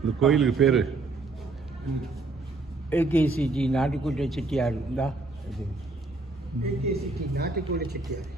இந்த கோயிலுக்கு பேரு ஏகேசிடி நாட்டுக்கோட்டை செட்டியார் இருந்தா ஏகேசிடி நாட்டுக்கோட்டை செட்டியார்.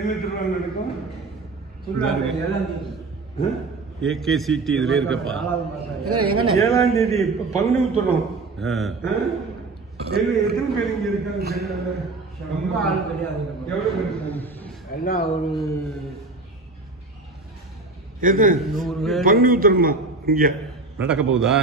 என்ன திருவிழா நடக்கும்? ஏகேசிடி இதுல இருக்கப்பா. 7ஆம் தேதி பங்குனி உத்திரம். எத்தனை பேர் இங்க இருக்காங்க? எவ்வளவு பேர் இருக்காங்க? எல்லாம் ஒரு பங்குனி உத்திரமா இங்க நடக்க போகுதா?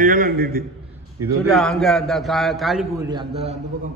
7ஆம் தேதி. இது அங்க அந்த காளி கோயில் அந்த பக்கம்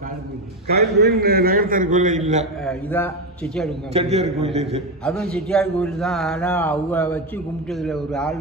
காளி கோயில் நகரத்தார் கோயில் இல்ல, இதான் செட்டியார் செட்டியார் கோயில். இது அதுவும் செட்டியார் கோயில் தான். ஆனா அவங்க வச்சு கும்பிட்டதுல ஒரு ஆள்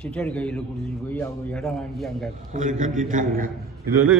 செட்டியார் கையில் கொடுத்துட்டு போய் அவங்க இடம் வாங்கி அங்க கட்டிட்டாங்க. இது வந்து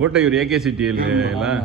கோட்டையூர் ஏகேசிடி எல்லாம்.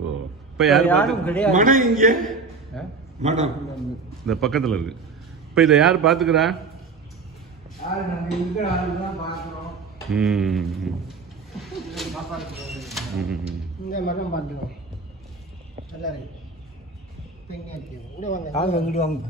ஓ, இப்ப யாரும் கிடையாது. மடம் இங்க மடம் இந்த பக்கத்துல இருக்கு. இப்ப இதை யார் பாத்துக்கிறா? நம்ம இருக்கிற ஆள் தான் பார்க்கணும். இந்த மரம் பார்த்துக்கணும். நல்லா இருக்கு. உள்ள வாங்க, உள்ள வாங்க.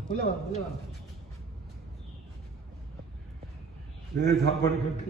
சாப்பாடு கட்டு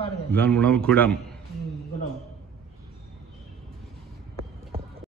பாருங்க, இதுதான் உணவு கூடம். குணம்